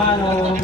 mano.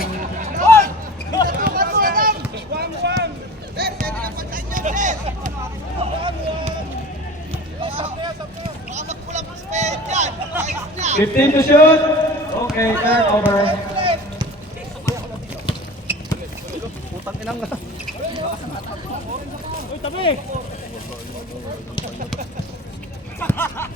Fifteen to shoot. Okay, turnover. Putang inang nga. Uy, tabi!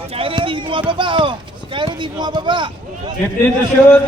Skyrim di bumababa oh. Skyrim di bumababa. 15 to shoot.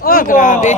Oh, grabe.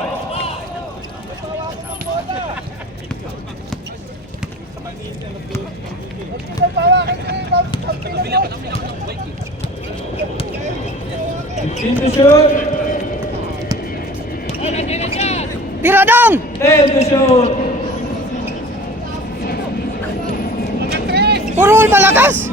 To shoot. Tira dong! 10 to shoot. Purul malakas!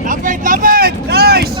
Lapit, lapit! Nice!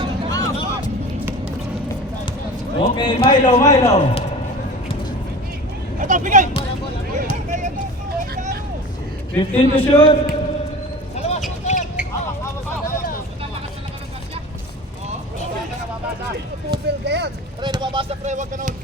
Okay, Milo. Ito, bigay! 15 to shoot. Pre, nababasa pre, wag ka nun.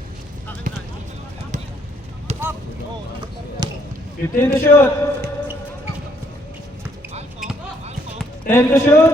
15 to shoot. 10 to shoot.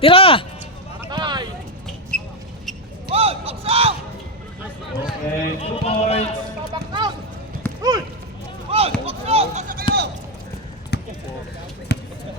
Tira! Okay, 2 points.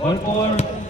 1-4.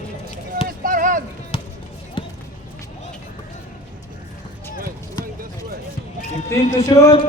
15 to shoot.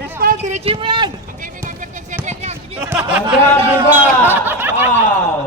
Estal, diretso mo yan! Hanggang diba? Wow.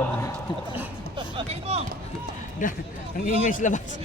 Ang ingay sa labas.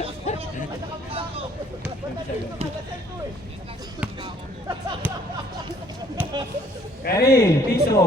Karin, piso.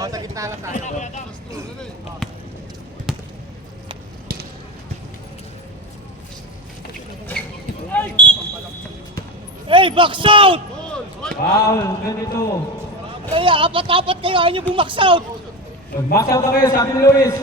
Sa gitna lang tayo. Hey, box out! Wow, ganito. Kaya apat-apat kayo, ayaw nyo bumax out! Mag-max out na kayo, sabi ni Luis.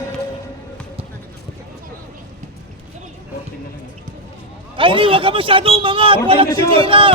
Ay, hindi, huwag ka masyado umangat! 14 Walang to shoot. sikina!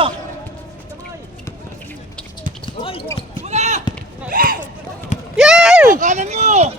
Yay! Kanan mo!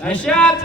Nice shot.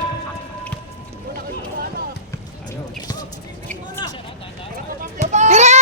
Tira!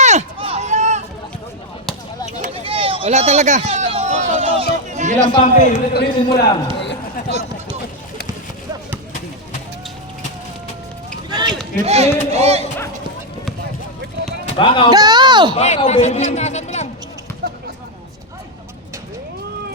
Wala talaga. Sige lang, Pampi. Ulit-ulitin mo lang. 15. Oh. Bakaw. Go! Bakaw, baby.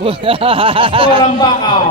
Score ang bakaw.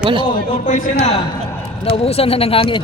Wala. Oh, 4 points na. Naubusan na ng hangin.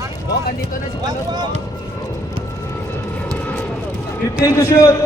15 to shoot.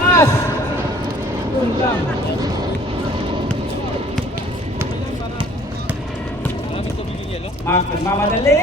Pass. Yun lang. Mamadali.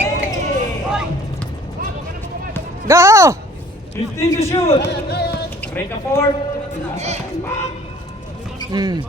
Go! 15 to shoot. Break a 4. Hmm.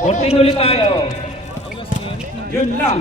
14 ulit tayo. Yun lang.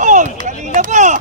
Oh, kanina pa!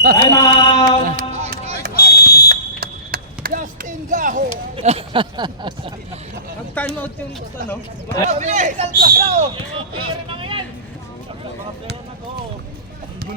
Time out. Justin Gaho! Nag-time out yung ano?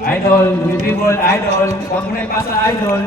Idol, dribble, idol. Huwag mo na ipasa, idol.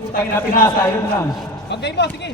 Putang na pinasa, yun lang. Okay mo, sige!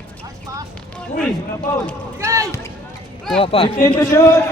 Uy, na foul. Kuha pa. 15 to shoot.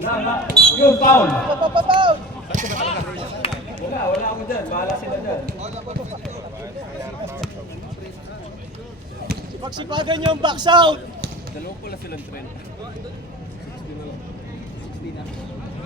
Wala. Yun, foul. Wala ako dyan. Bahala sila dyan. Pagsipagan nyo ang box out!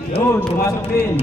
Yun, pumasok din.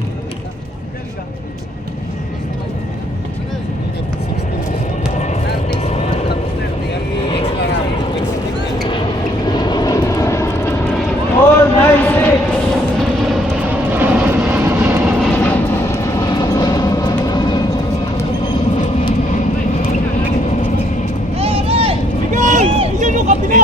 Four, 9, 6.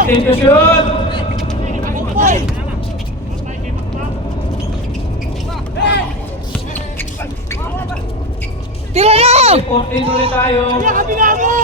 15 to shoot. Tira lang! 14 ulit tayo. Kabila mo!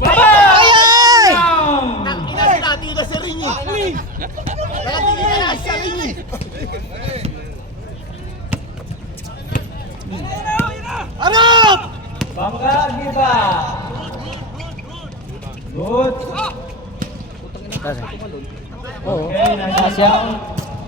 Baba! Ay! Down! Nakati na sa ring eh. Nakati na sa ring eh. Harap! Bangga, giba. Good. Oo. Okay, nice Taas yan. down.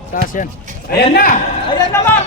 Taas yan. Ayan na! Ayan na, Mac!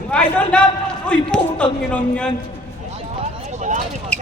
Yung idol na! Uy, putang inang yan.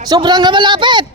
Sobrang na malapit!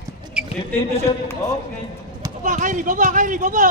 15 to shoot. Okay. Baba, Kyrie! Baba, Kyrie! Baba!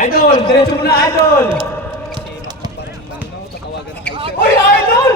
Idol, diretso mo na, idol! Uy, idol!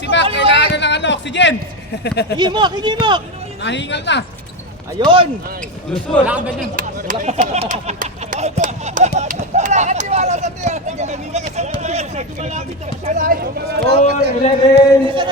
Si Mac, kailangan ng ano, oxygen. Higimak! Higimak! Nahingal na. Ayun! Lusot. Wala kang ganyan. Score 11. 6.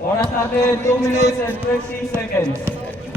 Oras natin 2 minutes and 30 seconds.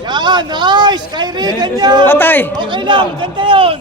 Yan! Nice! Kyrie! Ganyan! Patay! Okay lang! Ganda yun!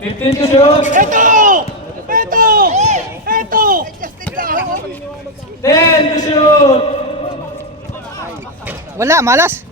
15 to shoot. Eto! Eto! Eto! 10 to shoot. Wala, malas.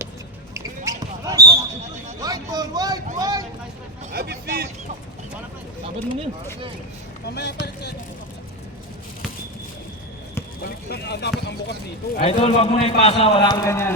Idol, wag mo na ipasa. Wala kang ganyan.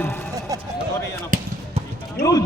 Yun.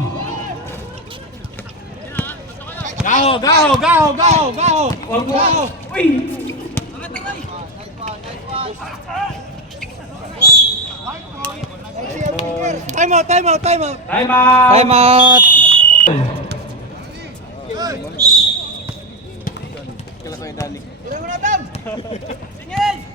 Gaho, gaho, gaho, gaho, gaho. Wag mo. Gaho. Uy. Time out! Time out! Time out! Time out. Time out.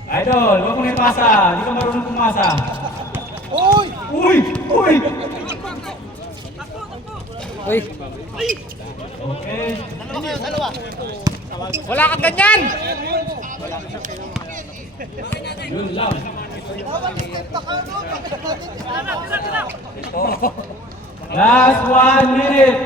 Idol, wag mo na ipasa. Hindi ka marunong pumasa. Uy! Uy! Uy! Uy, Okay. Wala kang ganyan. Yun lang. Last 1 minute.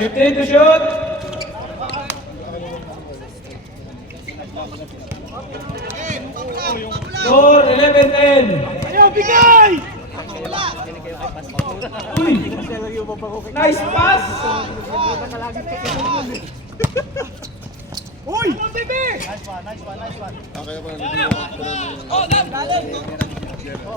15 to shoot. Score 11-10. Ayaw! Bigay! Uy! Nice pass! Uy! Sige!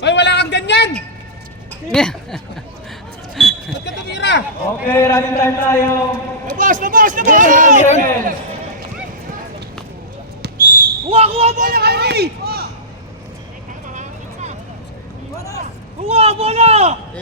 Hoy, wala kang ganyan. yeah. Ba't ka tumira? Okay, running time tayo. Labas! Labas! 10 Labas! seconds. Kuha! Kuha bola, Kyrie! Kuha bola!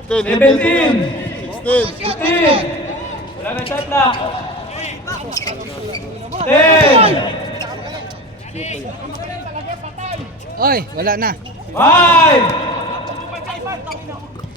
17. 15. Wala na shot na. 10. Oy, wala na. 5.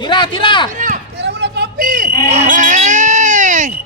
Tira, tira. Hey!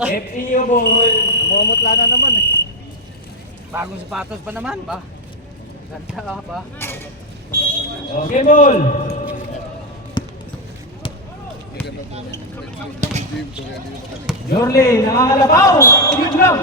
FTU ball. Mumutla na naman eh. Bagong sapatos pa naman ba? Ganda ka ba? Okay, ball. Jorley, nakakalabaw. Yun lang.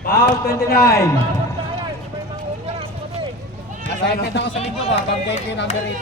Foul 29. Assignment ako sa linggo ba? Bangay kayo number 8.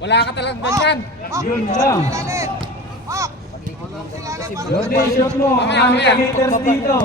Wala ka talagang ganyan. Yun lang. Jorley, shoot mo. Maraming haters dito.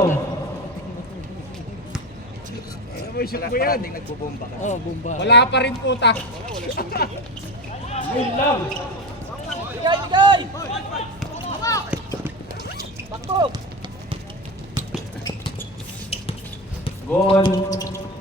Oh, bomba. Wala pa rin puta. Yun lang. Goal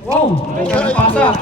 Wow, ganda ng pasa.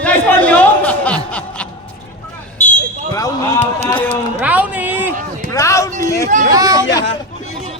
Nice one, Jones! Wow, tayo. Brownie!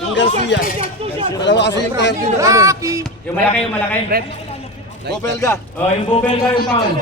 Ang Garcia. Dalawa kasi yung 30 na ano. Yung malaki. Red. Bopelga. Oh, yung bubel ka yung foul.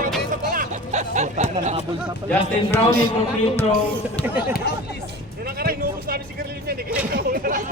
Justin Brownie for free throw.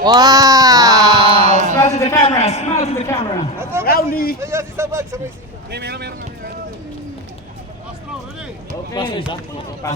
Wow! Smile to the camera. Smile to the camera. Brownie! Okay. Pasok ka.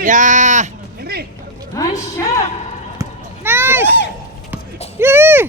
Yeah! Nice shot! Nice! Yee!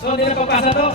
So, hindi na papasa to.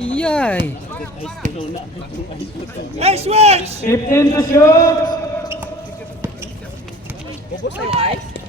Yay! Hey, switch! 15 to shoot!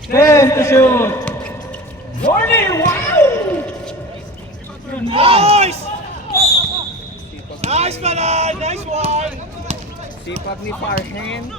10 to shoot! Jordy, wow! Nice! Nice, Manan! Nice one! Sipag ni Farhen.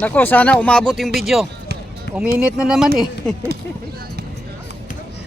Nako, sana umabot yung video. Uminit na naman eh.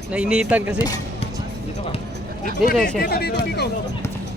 Nainitan kasi. Dito.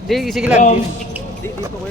Di, sige lang. Jones.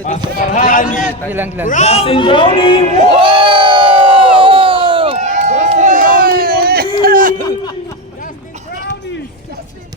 Pasok ka lang. Sige lang. Justin Brownie! Oh!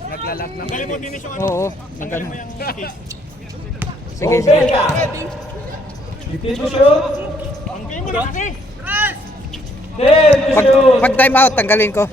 Naglalag ng galing mo finish yung Oo. Sige. Bubel ka. 15 to shoot. Ang game mo na kasi! 10 to shoot. Pag time out, tanggalin ko.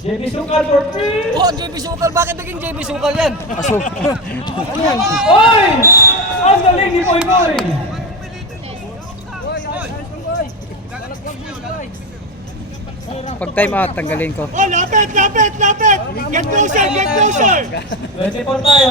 JB Sukal for free. Oh, JB Sukal. Bakit naging JB Sukal yan? Aso. Ano yan? Oy! Ang galing ni Boy Boy. Pag time out, tanggalin ko. Oh, lapit! Get closer! 24 tayo,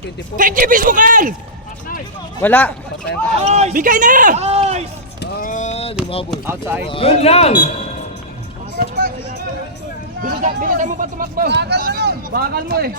24. Kay JB Sukal! Wala. Nice! Bigay na! Nice! Di mabul. Outside. Good lang. Bilisan mo pa tumakbo. Bakal mo eh.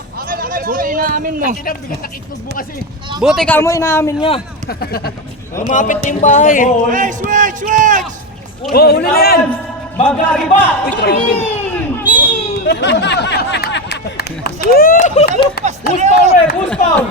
Buti inaamin mo. Buti ka mo inaamin niya. Lumapit na yung bahay. Hey, switch! Oh, huli na yan. Magagi ba? Uy, tripping. Push foul eh, push foul.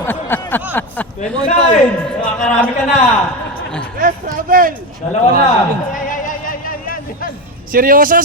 29. Nakakarami ka na. Yes, travel! Dalawa na. Seryoso.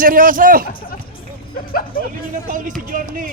Pauli niyo ng pauli si Journey.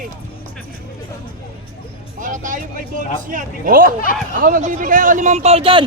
Para tayo may bonus niya. Tingnan Oh, mo. ako magbibigay ako 5 foul dyan.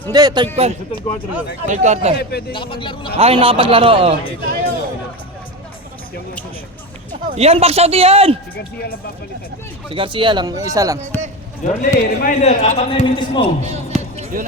Hindi, third quarter. Third quarter. Ay, nakapaglaro, oh. Yan, box out yan! Si Garcia lang, isa lang. Jordi, reminder, 4 na yung mintis mo. Yun.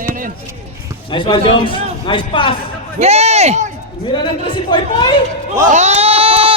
Nice one, Jones. Nice pass. Yay! Umira ng si Poy Poy. Oh!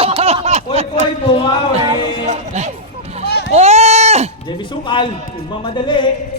Poy wow eh. Oh! JB Sukal, magmamadali.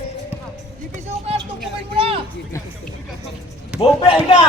Bopel ka!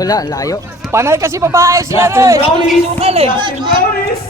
Wala, layo. Panay kasi babae siya Justin Brownies! Sukal eh. Justin Brownies!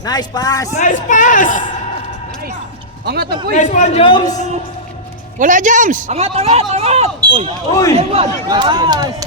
Nice pass! Nice pass! Angat ang Nice one, Jones! Wala jumps! Angat! Uy! Nice!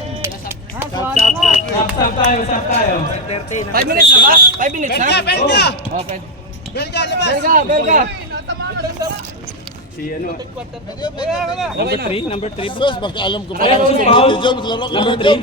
Stop tayo. 5 minutes na ba? 5 minutes na? Belga! Okay. Belga! Si ano? Number 3. Sus, baka alam ko pa Ayaw, lang sa foul. video, maglaro ko Number ng 3. job.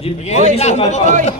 JB Sukal pa. Bakit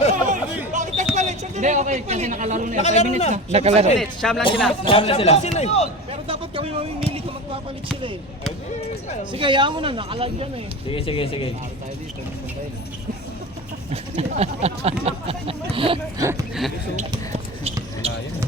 nagpalit siya? Hindi, okay. Kasi nakalaro na yan. 5 Nakalaro minutes na. na. Nakalaro. Siyam lang sila. Saan na sila? Pero dapat kami mamimili kung magpapalit sila eh. Sige, hayaan mo na. Nakalag yan eh. Sige.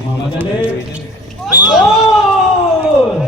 Mamadali. Oh!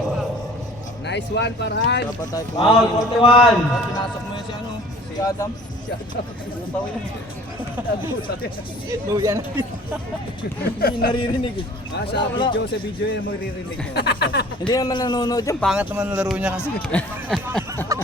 Nice one, Farhan. Foul, 41. Pinasok mo yun si ano? Si Adam. Butaw yan. Luyan. Hindi naririnig eh. Sa video yan maririnig mo. Hindi naman nanonood yan. Pangat naman ang laro niya kasi.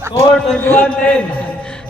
Score, 31-10.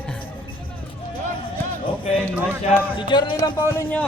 Okay, nice shot. Si Jordi lang pa ulit niya.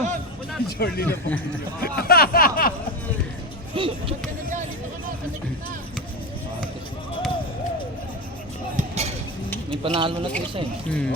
May panalo na ito isa eh.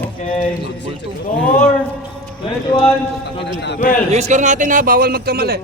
Okay. Score. 21-12. Yung score natin ha, bawal magkamali.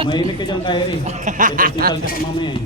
Mahimik ka dyan, Kyrie. Pagkakal ka sa mamaya eh.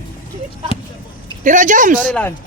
Tira, Jams! Sorry lang.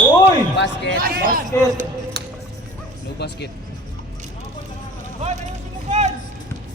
Uy! Basket. Basket. No basket.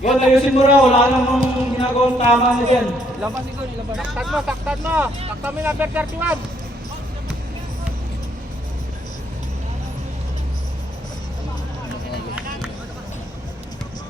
Yan, ayusin mo raw. Wala namang ginagawang tama na dyan. Labas ikaw, nilabas. Taktan mo. Taktan mo yung number 31.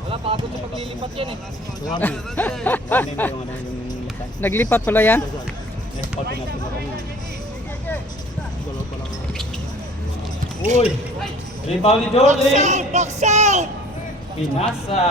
Wala, pagod sa paglilipat yan eh. Naglipat pala yan? Uy! Rebound ni Jordan. Box out! Pinasa.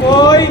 Boy!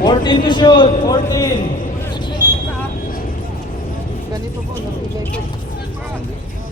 14 to shoot, 14.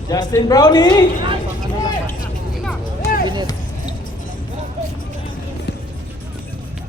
Justin Brownie.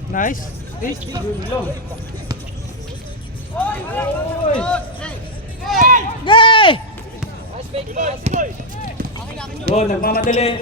Nice. Yay! Yun, nagmamadali.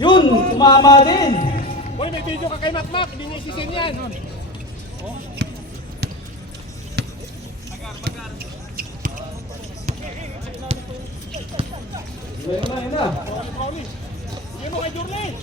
Yun, tumama din. Boy, may video ka kay Makmak. Hindi niya isisin yan. Yun na. Yun mo kay Jurley.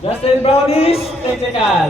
Justin Brownies, technical.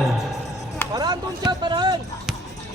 Paraan doon siya, paraan.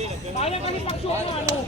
Kaya kasi pag-shoot mo ano.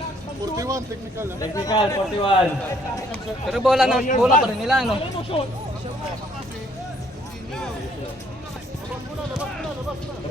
Technical, 41. Pero bola pa rin nila, no?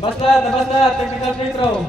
Labas na, technical free throw.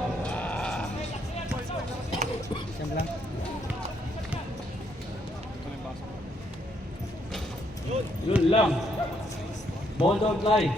Yun lang. Ball don't fly.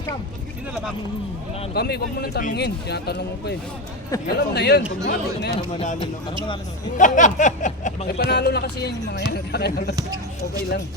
Sam. Kami, huwag mo nang tanungin. Tinatanong mo pa eh. Alam na yun. Alam na yan. May panalo na kasi yung mga yan. Okay lang.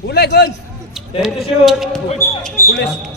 Hulay, Gon! 10 to shoot.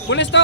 Pulis to!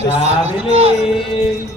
Sabiling.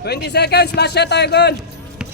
20 seconds, last shot tayo, Gon!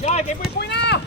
Yan, kay Puy na!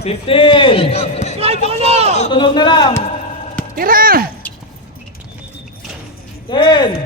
15. Slide ko na! Tutunog na lang. Tira! 10.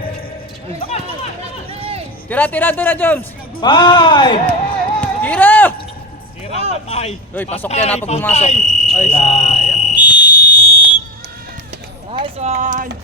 Tira, Jones! 5. Tira! Tira, patay. Uy, pasok yan ha pag pumasok. Ay, Sayang. nice one!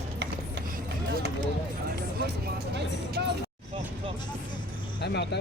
Tama.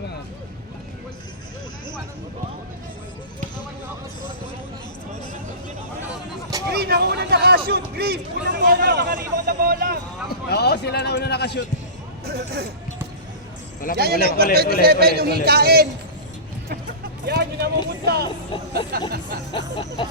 Green, ako unang nakashoot. Green, unang bola. Nakalibang sa bola. Oo, sila na unang nakashoot. Ulit. Yan, yun ang mumunta.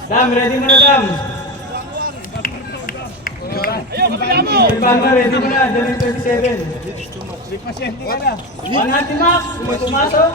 Dam, ready mo na, Dam. Ayun, kapila mo. Ibang na, ready mo na. Dyan yung 27. Pasyente ka na. 100 max. Kung may pumasok.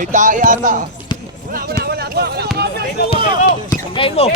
May tae ata. Wala. Pagkain mo.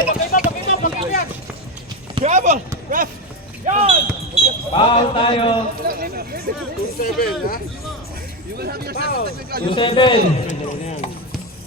Bravo! Ref! Yan! Foul tayo.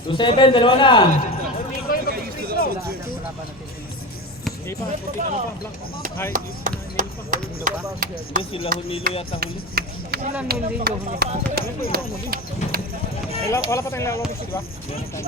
2-7, dalawa na. Sila Hunilo yata huli. Wala pa tayong lalabas, di ba?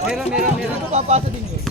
Meron. Papasa din yun.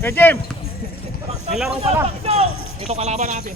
Hey, Jim! May laro pala. Ito kalaban natin.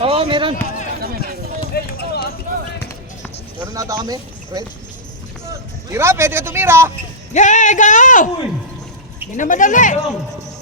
Oo, meron. Meron nata kami. Red. Tira, pwede ka tumira. Yay, go! Hindi na madali.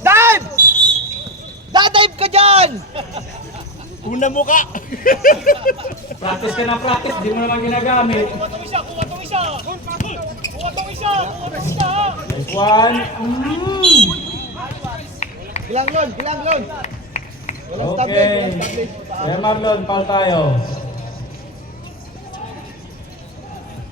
Dive! Dadive ka dyan! Una mo ka! Practice ka na practice. Di mo naman ginagamit. Kuha tong isa! Nice one. Gilang. Okay. Kaya Marlon, foul tayo.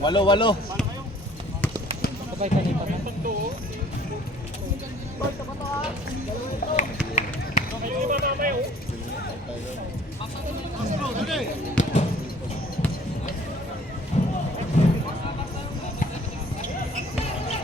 Walo.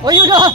Oy, yun na!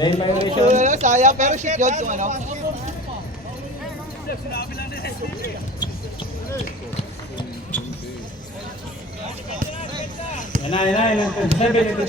Lane violation. Sayang, pero shit yun kung ano. Yan, 27.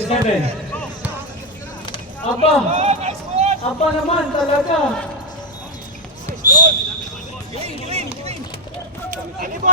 Aba naman talaga.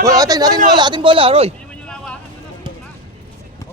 Roy, ating bola, Roy.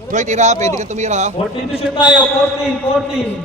Roy, tira, pwede ka tumira ha. 14 to shoot tayo, 14.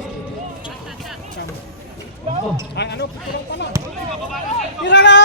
Tira na!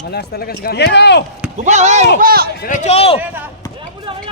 Malas talaga si Gago. Bigay mo! Buba! Diretso!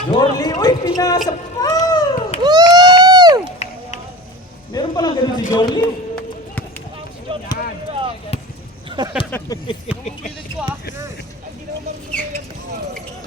Jorly, uy, pinasa pa! Meron palang ganun si Jorly.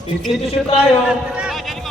Fifteen to shoot tayo.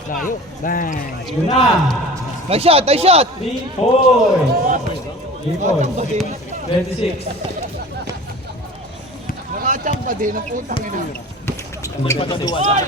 Layo. Bang! Yun na. Nice shot! 3 points. 26. Nakachang pa din, ang putang ina.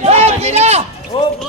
Hey, Pina! Choke!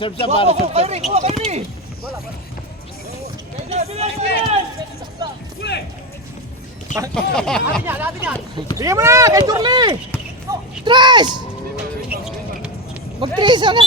Serve siya para sa kuha kayo rin! Bigay mo na! Kay Turli! Tres! Mag-tres na!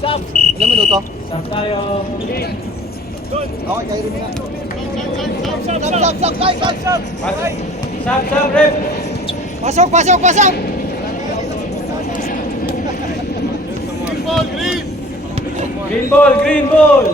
Stop. Ilang minuto? Stop tayo. Okay, kayo rin na. Stop, rep. Pasok! Green ball.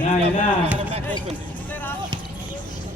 Yan na.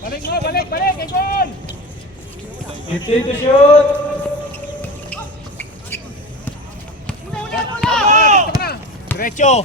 Balik! Kay Bon! 15 to shoot. Diretso!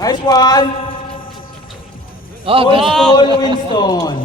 Nice one. Oh, Old good. school Winston.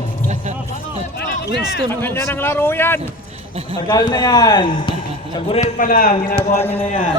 Winston. Ganyan ang laro yan! Tagal na yan. Sa Burel pa lang, ginagawa niya na yan.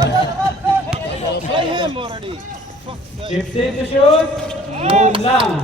15 to shoot. Yun lang.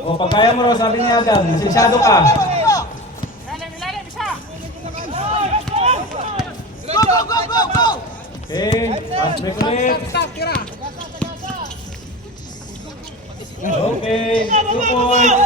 O, pag kaya mo, sabi ni Adam, masyado ka. Okay, pass break ulit. Okay, 2 points.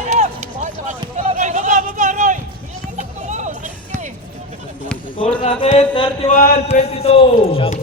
Score natin, 31-22.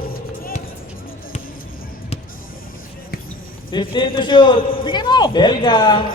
15 to shoot. Bigay mo! Belga.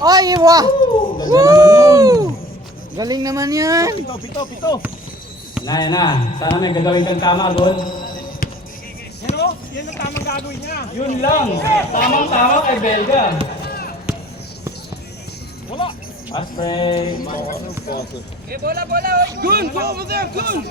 Ay, iwa! Ganda naman nun. Galing naman yan! Pito! Yan na. Sana may gagawin kang tama doon. Yan o! Yan ang tamang gagawin niya! Yun lang. Tamang-tama kay Belga. Wala! Pass break. Gun! Go over there! Gun!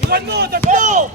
Ilan mo! Tatlo!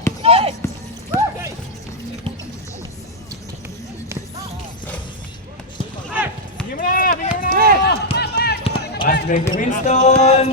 Bigay mo na! Pass break to Winston.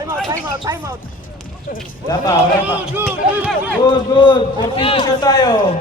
Time out! Wala pa. Good. 14 to shoot tayo.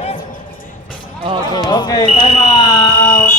Okay, time out.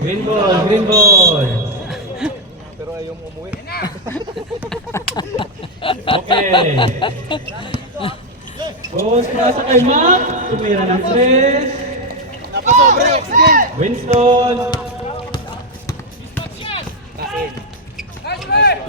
Green ball. Pero ayaw mo umuwi. Okay. Boss, pasa kay Mac. Tumira ng 3. Napasobre, oxygen! Winston.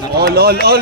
All! All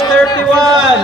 31.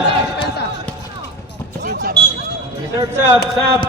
Reserve sub.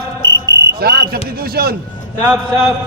Substitution! Sub.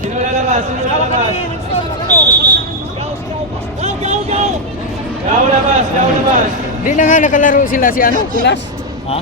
Sino lalabas? Go! Daw labas, daw labas. Di na nga nakalaro sila si ano, Kulas? Ha?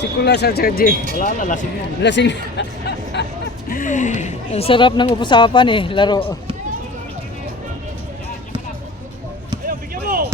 Si Kulas at si Jay. Wala na, lasing yan. Lasing. Ang sarap ng usapan eh, laro.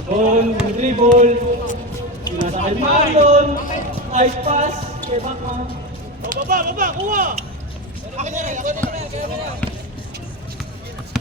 Doon, dribble. Nasa kay Marlon. Ice pass. Kay Bakman.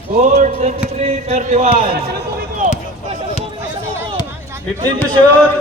Score 33-31. 15 to shoot.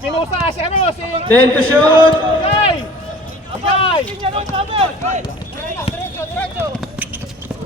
Pinusa si ano, si 10 to shoot. Jay! Jay!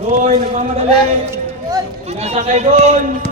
Roy, nagmamadali. Nasa kay Don.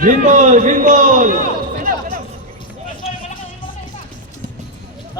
Green ball, green ball.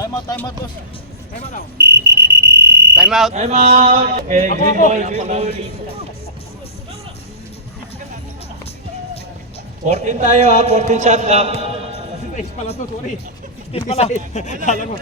Time out, boss. Time out. Okay, green ball, green ball. 14 tayo ha, 14 shot clock. Nice pala to, sorry. 16 pala. Kala ko.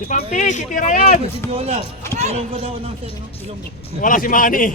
Si Pampi, titira yan! Si Viola. Ilonggo daw ng sir, no? Ilonggo. Wala si Manny.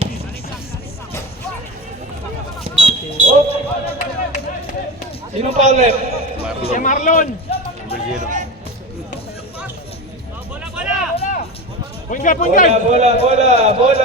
Sino pa ulit? Si Marlon. Point guard, point guard. Bola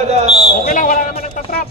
daw. Okay lang, wala naman nagtatrap.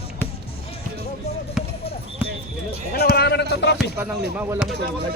Okay lang, wala naman nagtatrap eh. Pa ng 5, walang tulad.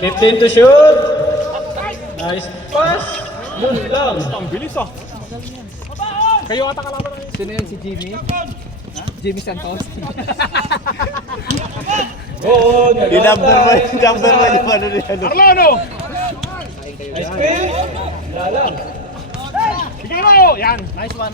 15 to shoot. Nice pass. Yun lang. Ang bilis ah. Kayo ata kalaban ng Sino yun, si Jimmy? Jimmy Santos? Oo, Number one yung ano niya. Arlono! Nice pick. Wala lang. Bigay mo! Yan! Nice one.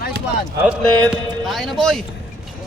Outlet. Kain na, boy.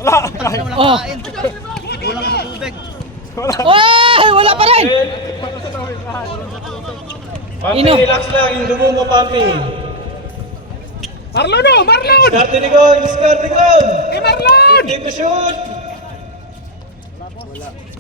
Wala! Walang Oh. kain. Kulang sa tubig. Oy! Wala pa rin! Pampi, Ino. relax lang. Yung dugo mo, Pampi. Arlono! Marlon! Discard ni Gon. Discard ni Gon. Kay Marlon! 15 to shoot.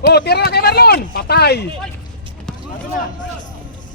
Oh, tira na kay Marlon! Patay!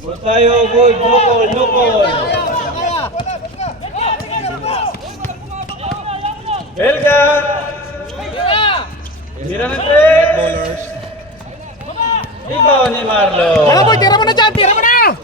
Good tayo. Good. No call. No call. Helga. Tira ng 3. Ikaw ni Marlon. Wala boy, tira mo na dyan! Tira mo na!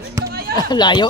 Layo.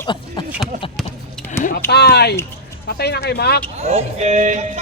Patay! Patay na kay Mac! Okay.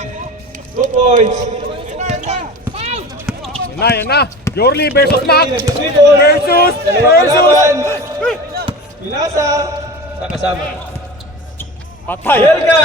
2 points. Yan na! Yorli versus Mac! Versus. Versus! Pilasa. Sa kasama. Patay! Helga.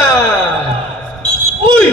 Uy!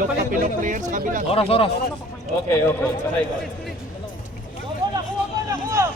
Tapilok player sa kabila. Oras! Okay. Sakay ko.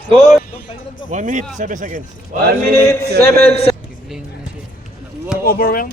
Score. 1 minute, 7 seconds. 1 minute, 7 seconds. Overwhelm?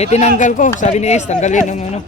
Eh tinanggal ko, sabi ni Ace, tanggalin ng ano.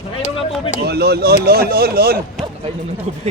Nakainom ng tubig eh. Lol.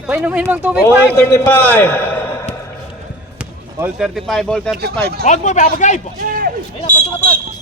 Painumin mong tubig, All Mark! 35. All 35. Huwag mo, babagay!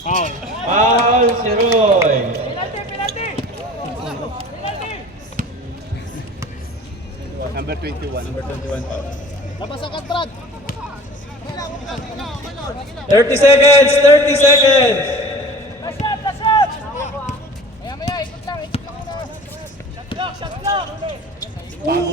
Foul. Foul si Roy. Number 21. Labas agad, Brad. 30 seconds.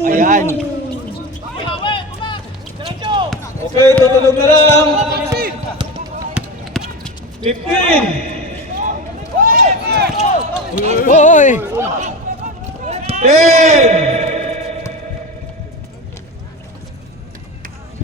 Ayan. Okay, tutulog na lang. 15. Hoy! 10.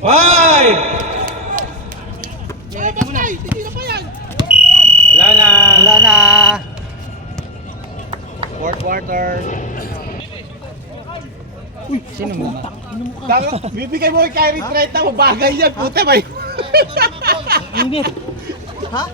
5. Wala na. Wala na. Fourth quarter. Sino mo? Bibigay mo kay Kyrie Trent mo. Bagay yan. Puta ba? Init. Ha?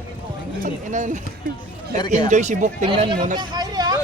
Nag-enjoy si Bok, tingnan mo.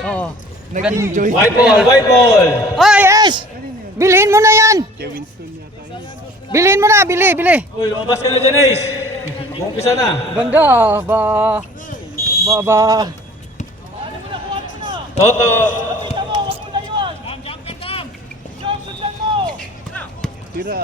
Oo. Nag-enjoy. White ball. Oh, yes! Bilhin mo na yan! Bilhin mo na, bili. Uy, lumabas ka na dyan, Ace. Umpisa na. Ganda. Ba. Toto.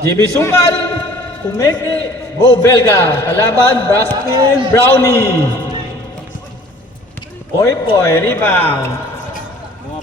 JB Sukal. Kumeke. Bo Belga. Kalaban, Brastin Brownie. Poy Poy, rebound.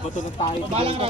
Babalang,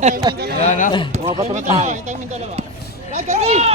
Ray, babalang. Bumabato na tayo. Time yung dalawa.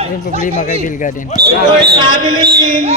Yung problema kay Bilga din. Poy Poy, traveling.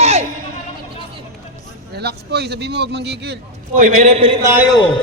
Relax po, sabi mo huwag manggigil. Poy, may referee tayo.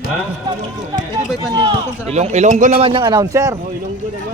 Ha? Pwede ba ipanlibutan sa Ilonggo naman yung announcer.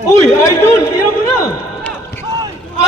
Uy, idol! Tira mo na!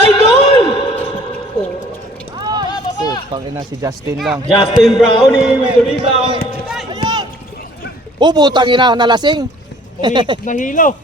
Idol! Pangina si Justin lang. Justin Brownie with the rebound. Putang ina, nalasing. Nahilo.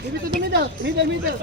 Maybe to the middle. Middle.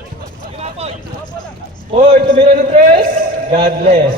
Uy, tumira ng tres. God bless.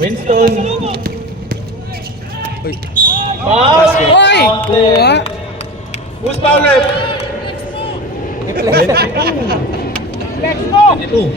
Winston. Uy. Foul! Uy! Kuha. Who's foul rep? Let's go! 22.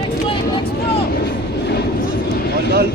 All.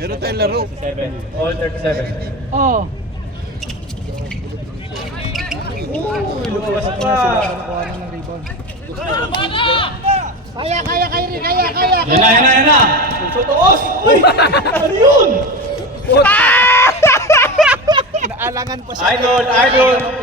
Meron tayong laro. 7. All 37. Oh. Uy, lumawas pa. Kaya, Kyrie, kaya. Yan na. Tutuos! Uy! Ano yun? Naalangan pa siya. Idol!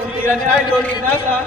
Sinira ni Idol, pinasa.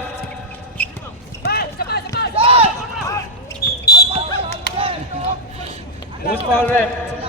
Who's foul rep?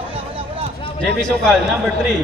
JB Sukal, number 3.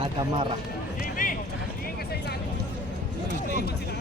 Agamara.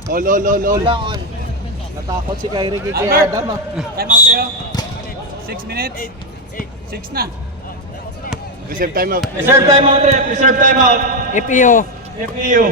All. Natakot si Kyrie kay Adam ah. Time out kayo. 6 minutes. 6 na. Reserve time up. Reserve timeout rep. Reserve timeout. FPO. FEU.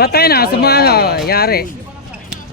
Patay na. Sumala. Yari.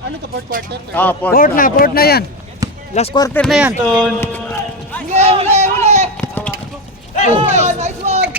Ano to, fourth quarter? Port na yan. Last quarter na yan. Winston. Huli! Nice one!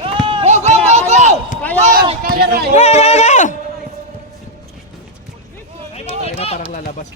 Go! Kaya, Ray! Go!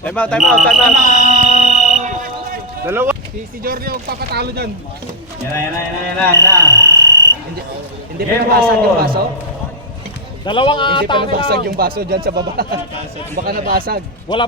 Time out. Dalawa. Si Jordi ang papatalo dyan. Yan na. Hindi pa nabasag yung baso. Dalawang Hindi pa atake nabasag lang. yung baso dyan sa baba. Baka nabasag. Bola.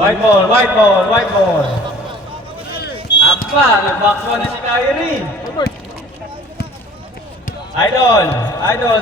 White ball. Apa, nag-backball na si Kyrie. Idol,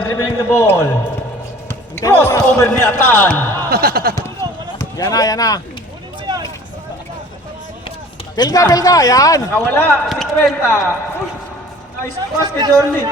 dribbling the ball. Cross over ni Atan. Yan na. Bilga, yan. Nakawala, si Trenta. Nice pass kay Jordi. 10.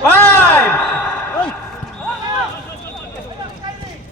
5.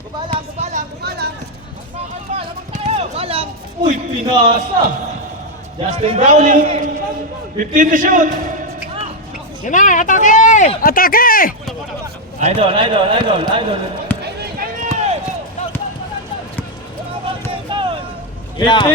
Babalang. Uy, pinasa. Justin Brownie. 15 to shoot. Yan na, atake! Atake! Idol. 15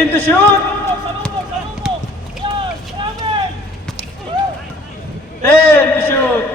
to shoot. 10 to shoot.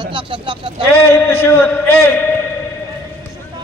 Shot lock. 8 to shoot.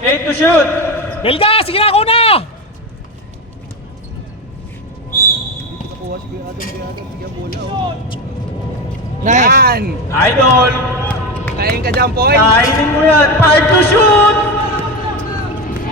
8 to shoot. Bilga, sige na, kuna! Nice. Yan. Idol. Kain ka dyan, Poy. Kainin mo yan. 5 to shoot.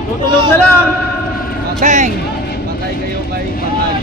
Tutulog na lang. Bang. Patay kayo kay Mahal.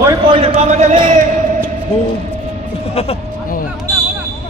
Poy, nagmamadali. Oh.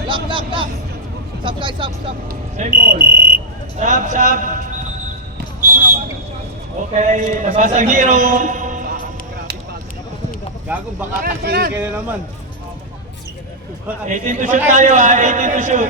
Lock. Stop, guys, stop. Same ball. Stop. Okay, nabasang hero. Gago, baka takihin ka na naman. 18 to shoot tayo ha, 18 to shoot.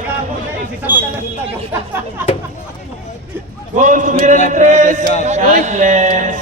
Goal, tumira ng 3. Cashless.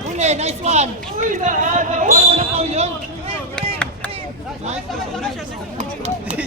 Huli, nice one. Uy, naaga. Walang foul yun.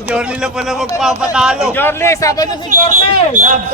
Jorly na pala magpapatalo. Jorly, sabi na si Jorly. Sab.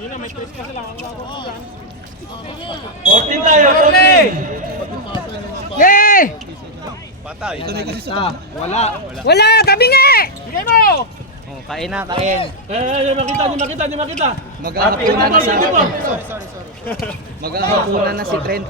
Yun na, may twist kasi lang. 14 tayo, 14. Yay! Wala, tabi nga eh! Bigay mo! Oh, kain na, kain. Di makita. Maghahapunan na Maghahapunan na si 30.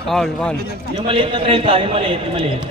Foul. Yung maliit na 30, yung maliit.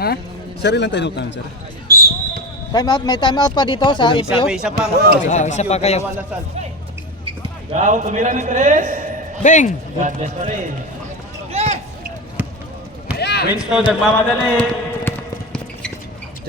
Ha? Sir, ilan tayo nuktan, sir? Time out, may time out pa dito sa IPO. Isa pa. Isa pa kayo. Gao, tumira ng 3. Bang! God bless pa rin. Winston, nagmamadali.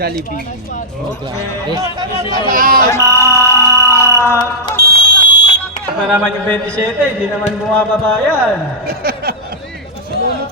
Jollibee. Time out! Ito naman yung 27, hindi naman bumababa yan.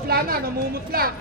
Namumutla.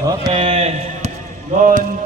Okay. Gone.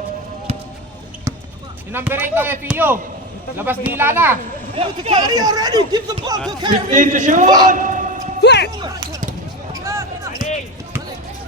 Yung number 8 ng FEO. Labas dila na. 15 to shoot!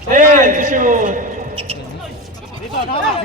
10 to shoot!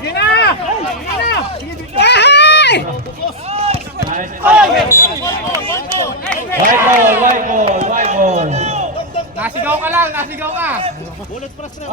Sige na! Bahay! Nice. White ball. Nasigaw ka lang, nasigaw ka. Bullet press na.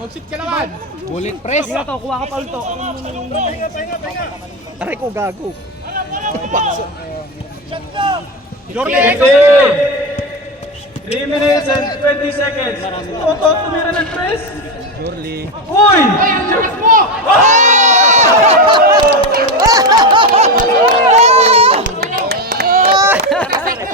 Mag-shoot ka naman. Bullet press. Ito, kuha ka pa ito. Aray ko, gago. Jorly, 3 minutes and 20 seconds. Toto, tumira ng 3. Jorly. Uy! ay, ang lakas mo!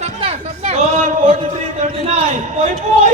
Sakta. Score 43-39. Poy! Oy!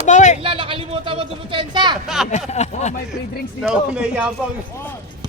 Bawi! Bigla, nakalimutan mo dumutensa. May free drinks dito. Nauna yabang.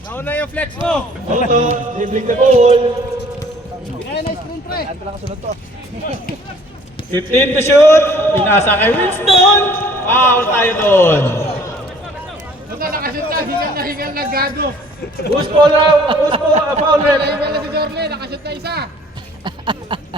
Nauna yung flex mo. Toto, dribbling the ball. Nice screen, pre. 15 to shoot. Pinasa kay Winston. Foul tayo doon. Basta nakashoot na, hingal na gado. Boost ball round. Foul red. Nahigal na si Jorly, nakashoot na isa.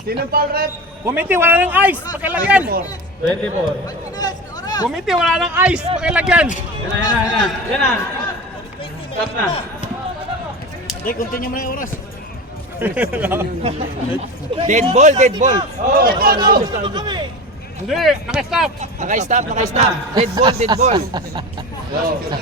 Sinong foul rep? Committee, wala ng ice. Pakilagyan. 24. Committee, wala ng ice. Pakilagyan. Yan na. Stop na. Hindi, continue mo na yung oras. Dead ball. Hindi, nakastop. Naka-stop. Dead ball.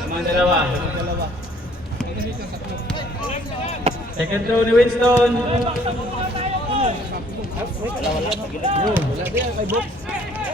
Mga dalawa. Second throw ni Winston.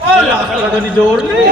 Oh, lakas talaga ni Jorly.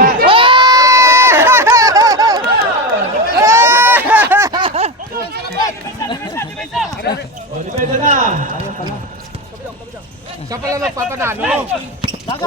Oh, depende na. Siya pala nagpapanalo. Time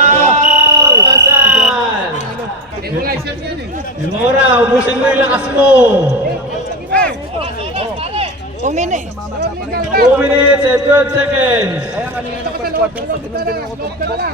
out! Tasan! Equalizer yan eh. Demora, ubusin mo yung lakas mo. 2 minutes. 2 minutes and 12 seconds.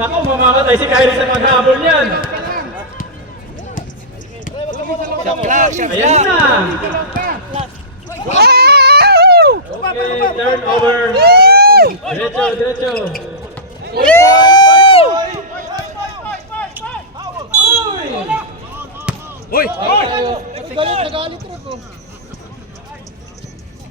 Naku, mamamatay si Kyrie sa maghabol niyan. Ayan na. Okay, turnover. Diretso. Uy! Nagalit rin po.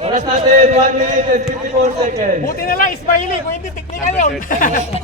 Oras natin, 1 minute and 54 seconds. Buti na lang, Ismaili. Kung hindi, technical yun.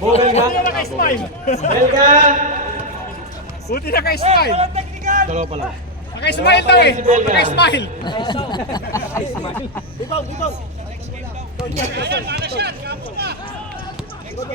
Bugel ka? Buti na naka-smile. Bugel ka? Buti naka-smile. Dalawa pala. Naka-smile daw eh. Naka-smile.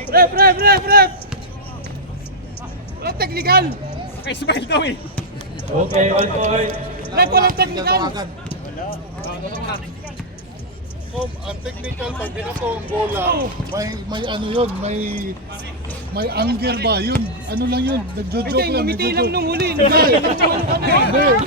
Rep! Walang technical. Naka-smile daw eh. Okay, 1 point. Rep, walang technical. Ang technical, pag binato ang bola, may ano yun, may anger ba yun? Ano lang yun? Nagjo-joke lang. Ngumiti lang nung huli. Hindi.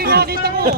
Nakita ko.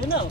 Ayun na.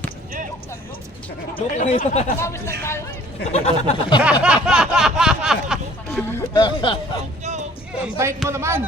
Ang bait mo naman.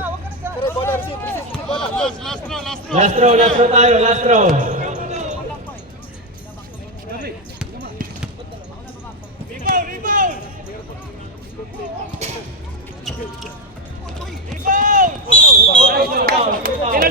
Last row tayo, last row.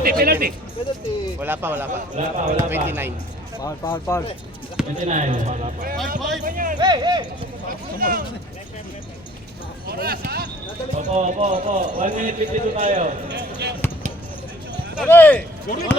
Penalty. Wala pa. Wala pa. 29. Foul. 29. Opo. 1 minute 52 tayo. Jordi!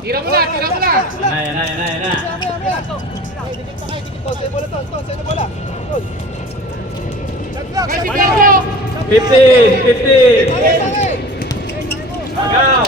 Tira mo na. Na. 15. Agaw.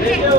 Thank you.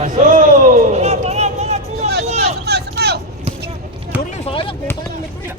Pasok. Jordi, sayang, puta yung likod niya.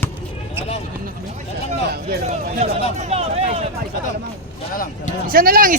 Isa na lang.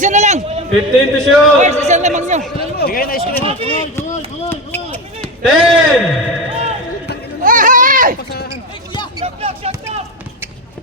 15 to shoot. Boys, isa lamang nyo. Bigay na screen. 10. Ay!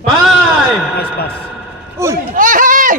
5. Nice pass. Ay!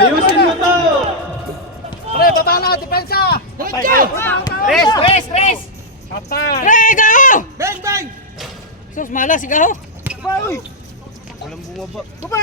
Ayusin mo to. Pre, baba na, depensa. Rest. Hey, gaho! Bang! Sus, malas, sigaho. Walang bumaba. Time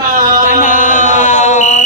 out.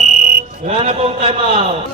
Wala na pong time out.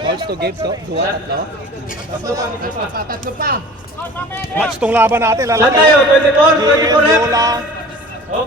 Balls to give to. Dua, no? Match tong laban natin. Saan tayo? 24 rep. Bola.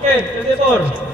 Okay, 24.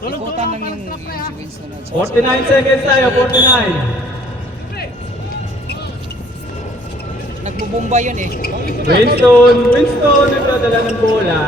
Ikutan lang yung si Winston. 49 seconds tayo, 49. Nagbubomba yun eh. Winston nagdadala ng bola.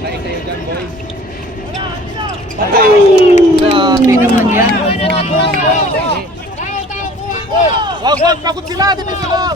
Kain kayo dyan, boys. Grabe naman yan. Wag, pagod sila. Ah!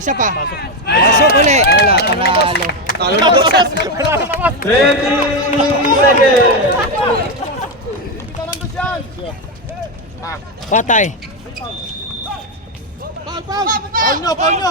Isa pa. Pasok uli. Wala, panalo. Talo na, boss. 20 seconds. Patay. Paul nyo!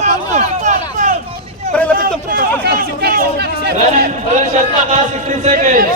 Pre, lapit ng pre. Walang shot pa ka, 16 seconds.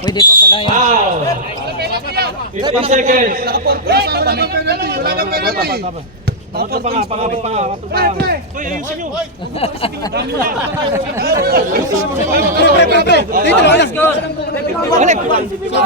Pwede pa pala yan. Wow. 15 seconds. Wala nang penalty! Matro pa nga. Hoy, ayusin nyo. Let's go. Balik.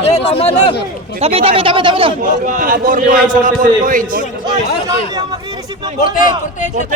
Eh, tama lang. Tabi. 4 points.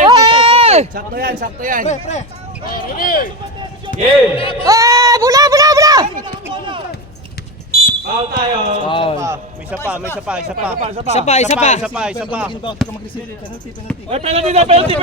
Ay! Sakto yan. Game. Ay! Bula! Foul tayo. May isa pa. Isa pa. Oy, penalty. Penalty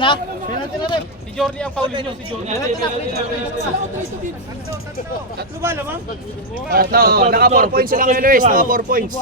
na? Penalty na rin! Si Jordi ang foul niyo, si Jordi. Naka 4 points sila ngayon, Luis. Naka 4 points.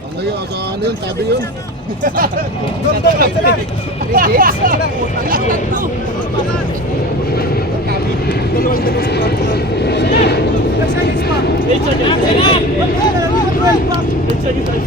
Ano yun? Sabi yun?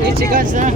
Eight seconds na.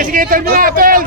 Sige, turn mo na, Pel.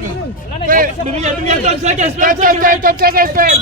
Bibigyan 12 seconds, 12 seconds, Pel.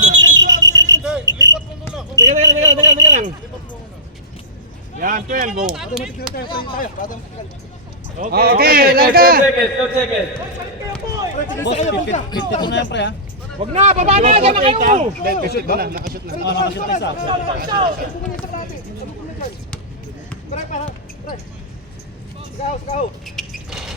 Lipat mo muna! Teka lang. Yan, 12, go. Okay, larga. 12 seconds. Wag na, baba na, dyan na kayo. Nakashoot na. Nakashoot na isa.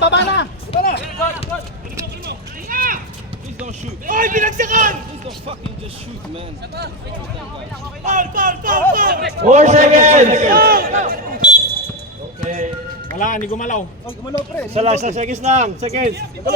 Baba na! Oy, binagsakan! 4 seconds. Okay. Wala, hindi gumalaw. Oh, gumalaw pre. Sa last seconds lang. Seconds. 4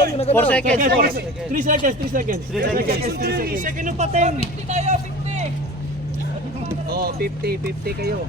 seconds. 3 seconds. 3 seconds. 3 seconds. 3 seconds pa 10. 50 tayo, 50. Oh, 50 kayo.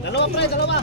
Dalawa pre, dalawa.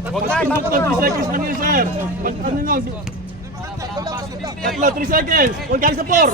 Wag na, tapos 3 seconds na niyo, sir. Pag ano nyo, tatlo, 3 seconds. Huwag kayo sa 4.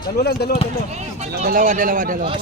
Dalawa lang, dalawa. Dalawa.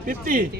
50.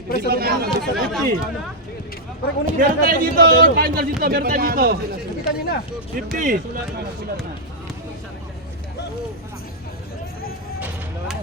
Meron tayo dito, triangle dito, meron tayo dito. Kita niyo na. 50.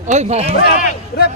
Oy, ma. Rep.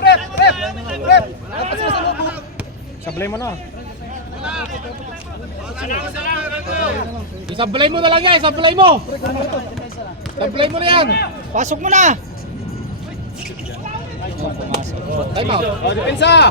Dapat sila sa loob. Sablay mo na. Isablay mo na lang yan, isablay mo. Sablay mo na yan. Pasok mo na. Time out. O, depensa.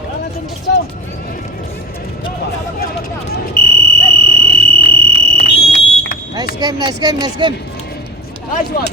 Nice game. Nice one.